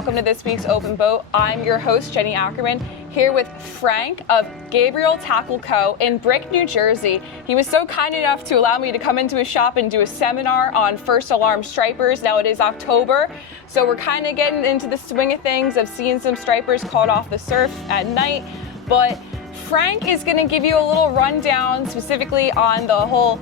welcome to this week's Open Boat. I'm your host, Jenny Ackerman, here with Frank of Gabriel Tackle Co. in Brick, New Jersey. He was so kind enough to allow me to come into his shop and do a seminar on first alarm stripers. Now it is October, so we're kind of getting into the swing of things of seeing some stripers caught off the surf at night. But Frank is going to give you a little rundown specifically on the whole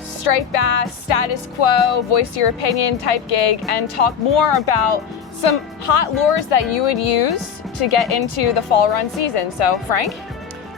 striped bass, status quo, voice your opinion type gig, and talk more about some hot lures that you would use to get into the fall run season. So, Frank?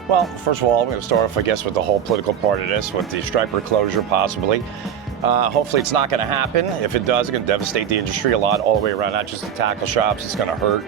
Well, first of all, I'm going to start off, I guess, with the whole political part of this, with the striper closure possibly. Hopefully it's not going to happen. If it does, it's going to devastate the industry a lot all the way around, not just the tackle shops. It's going to hurt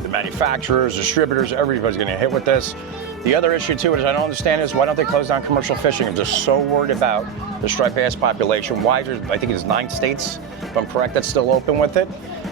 the manufacturers, distributors, everybody's going to hit with this. The other issue, too, is I don't understand is why don't they close down commercial fishing? I'm just so worried about the striped bass population. Why is there, I think it's 9 states, if I'm correct, that's still open with it.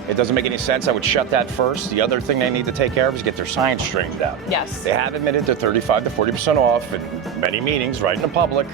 It doesn't make any sense. I would shut that first. The other thing they need to take care of is get their signs straightened out. Yes. They have admitted to 35 to 40% off in many meetings, right in the public.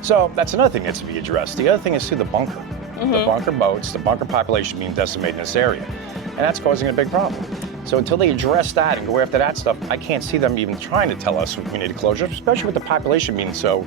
So that's another thing that needs to be addressed. The other thing is, too, the bunker. Mm-hmm. The bunker boats, the bunker population being decimated in this area. And that's causing a big problem. So until they address that and go after that stuff, I can't see them even trying to tell us we need a closure, especially with the population being so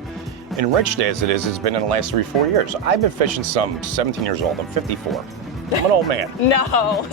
enriched as it is. It's been in the last 3-4 years. I've been fishing some 17 years old. I'm 54. I'm an old man. No.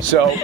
So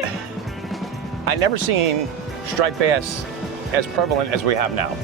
I never seen striped bass as prevalent as we have now.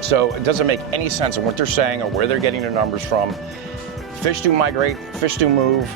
So it doesn't make any sense in what they're saying or where they're getting their numbers from. Fish do migrate, fish do move.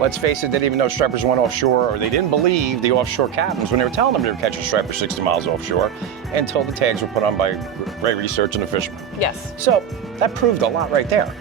Let's face it, they didn't even know stripers went offshore, or they didn't believe the offshore captains when they were telling them they were catching stripers 60 miles offshore until the tags were put on by Ray Research and the Fisherman. Yes. So that proved a lot right there.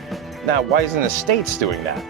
Now, why isn't the states doing that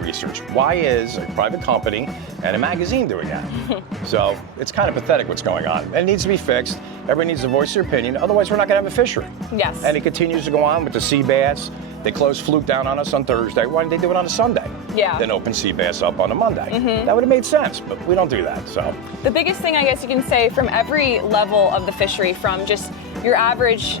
research? Why is a private company and a magazine doing that? So it's kind of pathetic what's going on. It needs to be fixed. Everybody needs to voice their opinion. Otherwise, we're not going to have a fishery. Yes. And it continues to go on with the sea bass. They closed Fluke down on us on Thursday. Why didn't they do it on a Sunday? Yeah. Then open sea bass up on a Monday. Mm-hmm. That would have made sense, but we don't do that. So the biggest thing I guess you can say from every level of the fishery, from just your average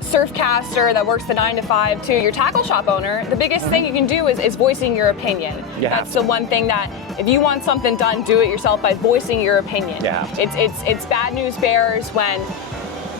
surf caster that works the 9 to 5 to your tackle shop owner, the biggest thing you can do is voicing your opinion. That's the one thing that if you want something done, do it yourself by voicing your opinion. It's bad news bears when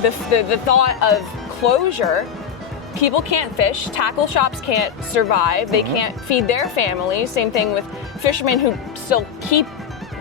the thought of closure. People can't fish, tackle shops can't survive, they can't feed their families. Same thing with fishermen who still keep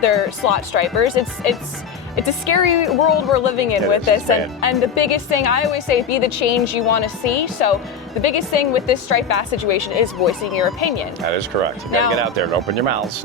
their slot stripers. It's a scary world we're living in with this. And the biggest thing, I always say, be the change you want to see. So the biggest thing with this striped bass situation is voicing your opinion. That is correct. You gotta get out there and open your mouths.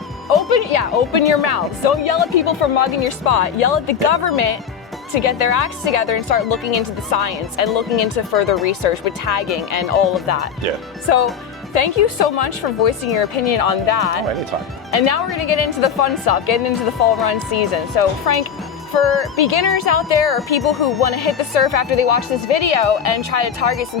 Open your mouths. Don't yell at people for mugging your spot. Yell at the government to get their acts together and start looking into the science and looking into further research with tagging and all of that. Yeah. So thank you so much for voicing your opinion on that. Oh, anytime. And now we're going to get into the fun stuff, getting into the fall run season. So Frank, for beginners out there or people who want to hit the surf after they watch this video and try to target some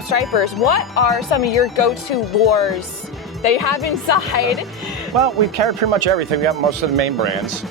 stripers, what are some of your go-to lures that you have inside? Well, we carry pretty much everything. We have most of the main brands.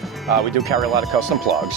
We do carry a lot of custom plugs.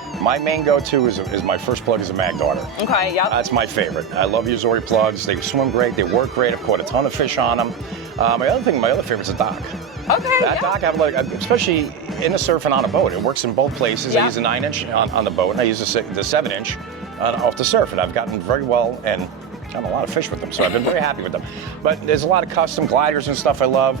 My main go-to is my first plug is a Mag Darter. Okay, yep. That's my favorite. I love Uzori plugs. They swim great. They work great. I've caught a ton of fish on them. My other favorite is a dock. Okay, that dock, I have especially in the surf and on a boat. It works in both places. Yeah. I use a 9-inch on the boat, and I use the 7-inch off the surf, and I've gotten very well and gotten a lot of fish with them, so I've been very happy with them. But there's a lot of custom gliders and stuff I love.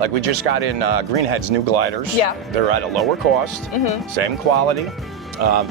Like we just got in Greenhead's new gliders. Yeah. They're at a lower cost, same quality.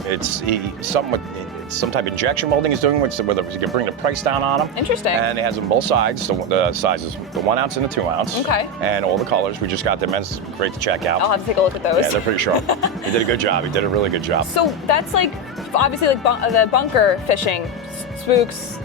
It's something with some type of injection molding he's doing, whether you can bring the price down on them. Interesting. And it has them both sides, the sizes, the 1 ounce and the 2 ounce. Okay. And all the colors. We just got them, and it's great to check out. I'll have to take a look at those. Yeah, they're pretty sharp. He did a good job. He did a really good job. So that's like, obviously like the bunker fishing, spooks,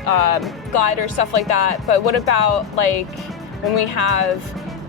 gliders, stuff like that. But what about like when we have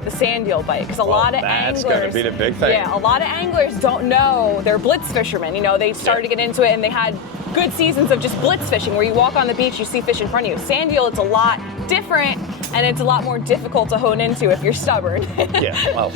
the sand eel bite? Because a lot of anglers. That's going to be the big thing. Yeah, a lot of anglers don't know they're blitz fishermen. You know, they started to get into it and they had good seasons of just blitz fishing where you walk on the beach, you see fish in front of you. Sand eel, it's a lot different and it's a lot more difficult to hone into if you're stubborn. Yeah, well,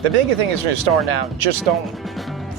the big thing is when you're starting out, just don't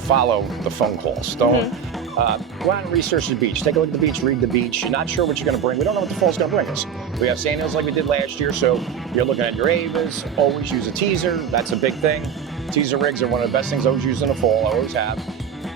follow the phone calls. Don't go out and research the beach. Take a look at the beach, read the beach. You're not sure what you're going to bring. We don't know what the fall's going to bring us. We have sand eels like we did last year, so you're looking at your avas. Always use a teaser. That's a big thing. Teaser rigs are one of the best things I always use in the fall. I always have.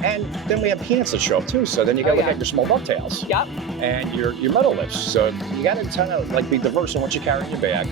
And then we have peanuts that show up too. So then you got to look at your small bucktails. Yep. And your metal lifts. So you got to kind of like be diverse in what you carry in your bag.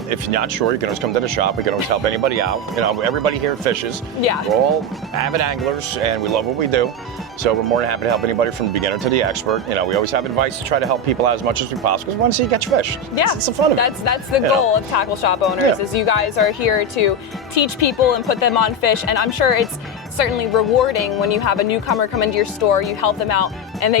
If you're not sure, you can always come to the shop. We can always help anybody out. You know, everybody here fishes. Yeah. We're all avid anglers, and we love what we do. So we're more than happy to help anybody from the beginner to the expert. You know, we always have advice to try to help people out as much as we possibly, because we want to see you catch fish. Yeah, it's the fun of it. That's the goal of tackle shop owners, is you guys are here to teach people and put them on fish. And I'm sure it's certainly rewarding when you have a newcomer come into your store, you help them out, and they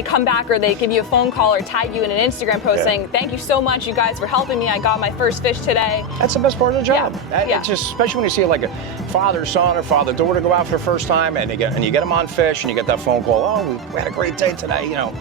come back or they give you a phone call or tag you in an Instagram post saying, thank you so much, you guys, for helping me. I got my first fish today. That's the best part of the job. Yeah. It's just, especially when you see like a father-son or father-daughter go out for the first time, and you get them on fish, and you get that phone call, oh, we had a great day today, you know.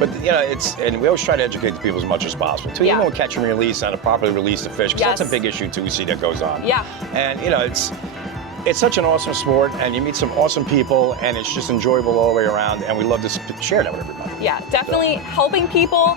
But you know, and we always try to educate the people as much as possible too. Even with catch and release, how to properly release the fish, because that's a big issue too. We see that goes on. Yeah. And you know, it's such an awesome sport, and you meet some awesome people, and it's just enjoyable all the way around, and we love to share that with everybody. Yeah, definitely helping people,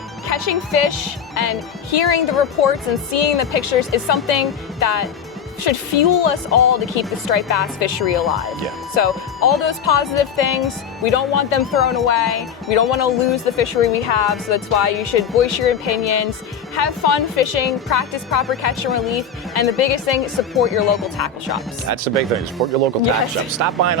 catching fish, and hearing the reports and seeing the pictures is something that should fuel us all to keep the striped bass fishery alive. Yeah. So all those positive things, we don't want them thrown away. We don't want to lose the fishery we have, so that's why you should voice your opinions, have fun fishing, practice proper catch and relief, and the biggest thing, support your local tackle shops. That's the big thing, support your local tackle shops. Stop buying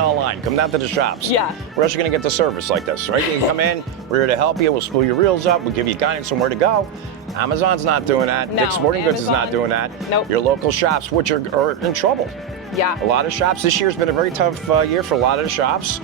online, come down to the shops. Yeah. Where else are you going to get the service like this, right? You can come in, we're here to help you, we'll spool your reels up, we'll give you guidance on where to go. Amazon's not doing that. No, Dick's Sporting Goods is not doing that. Nope. Your local shops, which are in trouble. Yeah. A lot of shops, this year's been a very tough year for a lot of the shops.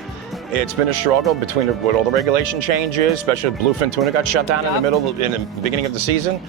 It's been a struggle with all the regulation changes, especially bluefin tuna got shut down in the beginning of the season.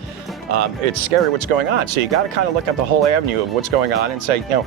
It's scary what's going on. So you got to kind of look at the whole avenue of what's going on and say, you know,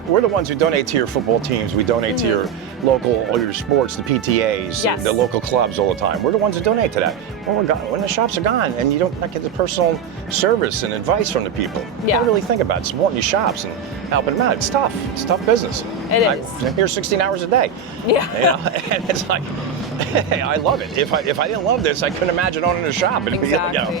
we're the ones who donate to your football teams. We donate to your local, all your sports, the PTAs, the local clubs all the time. We're the ones who donate to that. When we're gone, when the shops are gone, and you don't get the personal service and advice from the people, you don't really think about it. Supporting your shops and helping them out. It's tough. It's tough business. It is. I'm here 16 hours a day. Yeah. You know? And it's like, hey, I love it. If I didn't love this, I couldn't imagine owning a shop. It'd be, you know,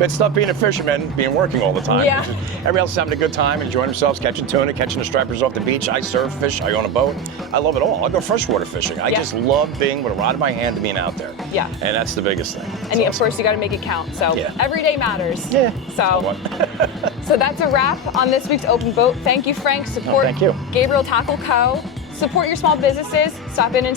it's tough being a fisherman, working all the time. Yeah. Everybody else is having a good time, enjoying themselves, catching tuna, catching the stripers off the beach. I surf, fish, I own a boat. I love it all. I go freshwater fishing. I just love being with a rod in my hand and being out there. Yeah. And that's the biggest thing. And of course, you got to make it count. So every day matters. Yeah. So that's a wrap on this week's Open Boat. Thank you, Frank. Support thank you. Gabriel Tackle Co. Support your small businesses. Stop in and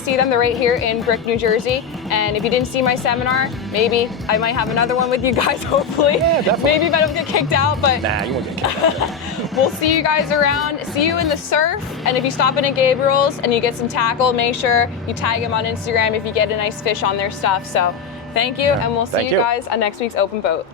see them. They're right here in Brick, New Jersey. And if you didn't see my seminar, maybe I might have another one with you guys, hopefully. Yeah, definitely. Maybe if I don't get kicked out, but nah, you won't get kicked out. We'll see you guys around. See you in the surf. And if you stop in at Gabriel's and you get some tackle, make sure you tag him on Instagram if you get a nice fish on their stuff. So thank you, and we'll see you guys on next week's Open Boat.